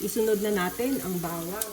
Isunod na natin ang bawang.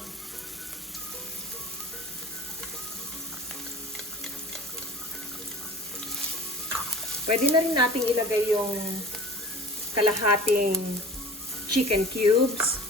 Pwede na rin nating ilagay yung kalahating chicken cubes.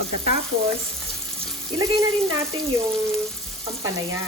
Pagkatapos, ilagay na rin natin yung ampalaya.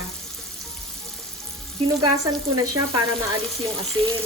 Hinugasan ko na siya para maalis yung asin.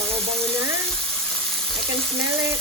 Bango-bango na. I can smell it.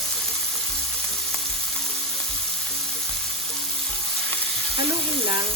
Haluin lang.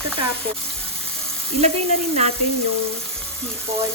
Pagkatapos, ilagay na rin natin yung hipon.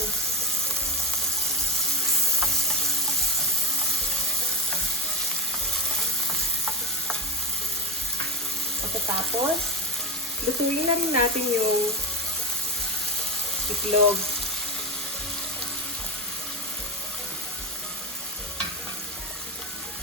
Pagkatapos, lutuin na rin natin yung itlog.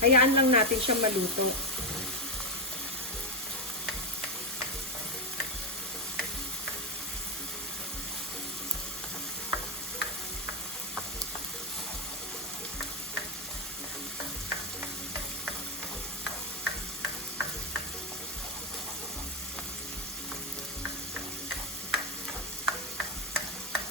Hayaan lang natin siyang maluto.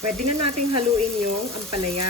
Pwede na nating haluin yung ampalaya.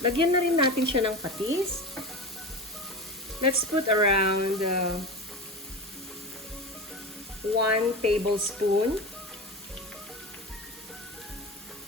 Lagyan na rin natin siya ng patis. Let's put around 1 tablespoon.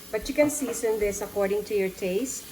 But you can season this according to your taste.